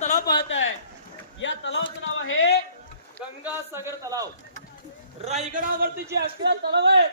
तलाव पाहताय, या तलावाचं नाव आहे गंगासागर तलाव. रायगडावरती जे 11 तलाव आहे,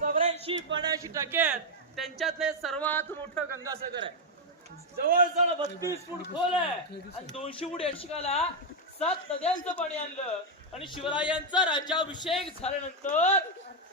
84 पाण्याची टाके आहेत, त्यांच्यातले सर्वात मोठं गंगासागर आहे. जवळजवळ 32 फूट खोल आहे आणि 200 फूट एशिकाला 7 नद्यांचं पाणी आणलं. आणि शिवरायांचा राज्याभिषेक झाल्यानंतर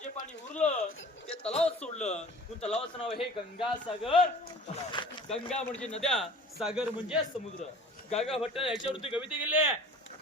जे पाणी उरलं ते तलावात सोडलं. तलावाचं नाव आहे गंगासागर तलाव. गंगा म्हणजे नद्या, सागर म्हणजे समुद्र. गागा भट्ट याच्यावरती कविता केली आहे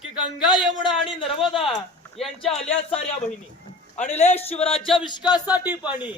की गंगा यमुना आणि नर्मदा यांच्या आल्या साऱ्या बहिणी, आणले शिवराज्याभिषेकासाठी पाणी.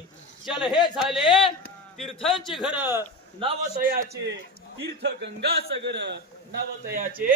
चल हे झाले तीर्थांचे घर, नाव तयाचे तीर्थ गंगासागर, नाव तयाचे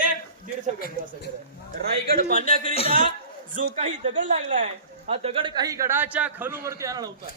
तीर्थ गंगासागर. रायगड बांधण्याकरिता जो काही दगड लागलाय, हा दगड काही गडाच्या खालूवरती आणला होता.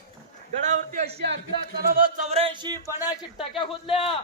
गडावरती अशी 11 तलाव, 84 पाण्याची टाक्या खोदल्या.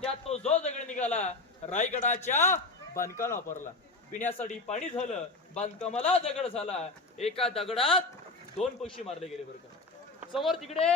त्यात तो जो दगड निघाला रायगडाच्या बांधकामाला वापरला. पिण्यासाठी पाणी झालं, बांधकामाला दगड झाला. एका दगडात 2 पक्षी मारले गेले बरं का. समोर तिकडे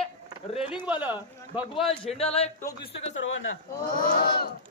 रेलिंग वाला भगवा झेंड्याला एक टोक दिसतोय का सर्वांना?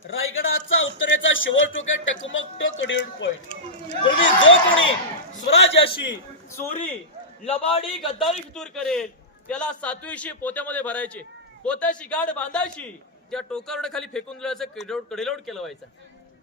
रायगडाचा उत्तरेचा शेवट टोक आहे टकमक टोक कडेड पॉइंट. पूर्वी जो कोणी स्वराज्याशी चोरी, लबाडी, गद्दारी फितूर करेल त्याला 7वीशी पोत्यामध्ये भरायचे. पोत्याची गाठ बांधायची, त्या टोकावर खाली फेकून दिल्याचं कडेलोट केलं व्हायचं.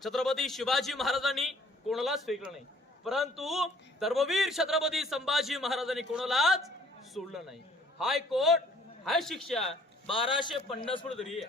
छत्रपती शिवाजी महाराजांनी कोणालाच फेकलं नाही, परंतु धर्मवीर छत्रपती संभाजी महाराजांनी कोणालाच सोडलं नाही. हायकोर्ट हाय शिक्षा 1250 फूट दरी आहे.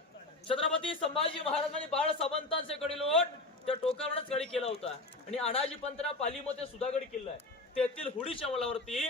छत्रपती संभाजी महाराजांनी बाळ सावंतांचे कडेलोट त्या टोकावरच गडी केला होता. आणि अनाजी पंतरा पालीमध्ये सुद्धा गडी केलाय. तेथील हुडीच्या मुलावरती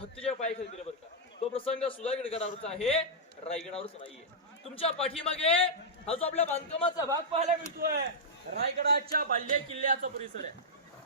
हत्तीच्या पायाखाली दिले बरं का. तो प्रसंग सुधागड गडावरचा आहे, रायगडावरच नाहीये. तुमच्या पाठीमागे हा जो आपल्या बांधकामाचा भाग पाहायला मिळतोय, रायगडाच्या बाल्य किल्ल्याचा परिसर आहे.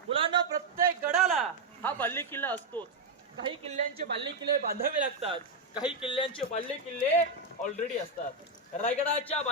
मुलांना प्रत्येक गडाला हा बाल्य किल्ला असतोच. काही किल्ल्यांचे बाल्य किल्ले बांधावे लागतात, काही किल्ल्यांचे बाल्य किल्ले ऑलरेडी असतात. रायगडाचा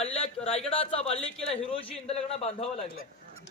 बाल्य किल्ला हिरोजी इंदलगडा बांधावा लागलाय.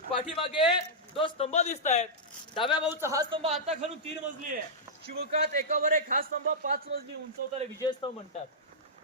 पाठीमागे 2 स्तंभ दिसत आहेत. डाव्या बाजूचा हा स्तंभ आता खालून 3 मजली आहे. शिवकात एकावर एक हा स्तंभ 5 मजली उंचवताना विजयस्तंभ म्हणतात.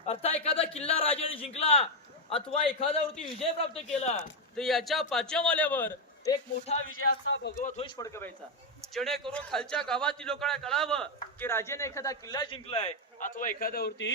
अर्थात एखादा किल्ला राजाने जिंकला अथवा एखाद्यावरती विजय प्राप्त केला तर याच्या 5व्या माल्यावर एक मोठा विजयाचा भगवा ध्वज फडकवायचा, जेणेकरून खालच्या गावातील लोकांना कळावं की राजाने एखादा किल्ला जिंकलाय अथवा एखाद्यावरती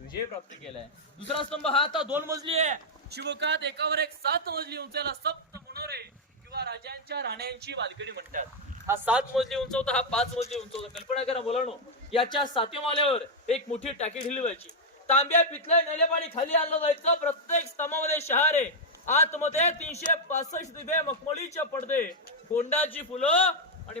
विजय प्राप्त केलाय. दुसरा स्तंभ हा आता 2 मजली आहे. शिवकात एकावर एक 7 मजली उंचायला सप्त मनोरे किंवा राजांच्या राण्यांची बाल्कनी म्हणतात. हा 7 मजली उंचवता, हा 5 मजली उंचवता. कल्पना करा मुलांनो, याच्या 7व्या माल्यावर एक मोठी टाकी ठेवली व्हायची. तांब्या, पितळ्या, नेले पाणी खाली आणलं जायचं. प्रत्येक स्तंभामध्ये शहारे, आतमध्ये 365 दिवे, मखमलीचे पडदे, गोंडाची फुलं आणि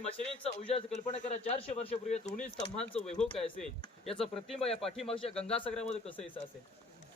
मशिनींचा उजाड. कल्पना करा 400 वर्षापूर्वी दोन्ही स्तंभांचं वैभव काय असेल, याचं प्रतिबिंब या पाठीमागच्या गंगासागरामध्ये कसं असेल.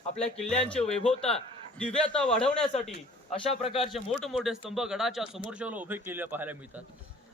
आपल्या किल्ल्यांचे वैभवता, दिव्यता वाढवण्यासाठी अशा प्रकारचे मोठमोठे स्तंभ गडाच्या समोरच्या उभे केले पाहायला मिळतात.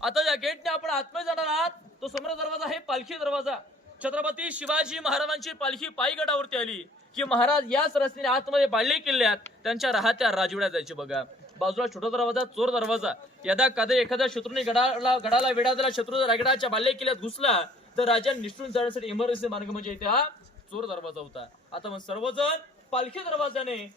आता ज्या गेटने आपण आतमध्ये जाणार आहात तो समोर दरवाजा आहे पालखी दरवाजा. छत्रपती शिवाजी महाराजांची पालखी पायी गडावरती आली की महाराज याच रस्त्याने आतमध्ये बाल्य किल्ल्यात त्यांच्या राहत्या राजवाड्यात जायचे बघा. बाजूला छोटा दरवाजा चोर दरवाजा. यदा कधी एखाद्या शत्रूने गडाला वेढा दिला, शत्रू रायगडाच्या बाल्य किल्ल्यात घुसला तर राजाने निष्ठून जाण्यासाठी इमर्जन्सी मार्ग म्हणजे इथे हा चोर दरवाजा होता. आता मग सर्वजण पालखी दरवाजाने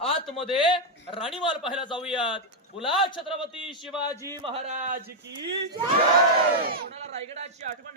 आतमध्ये राणीमाल पाहायला जाऊयात. बोला छत्रपती शिवाजी महाराज की जय. कोणाला रायगडाची आठवण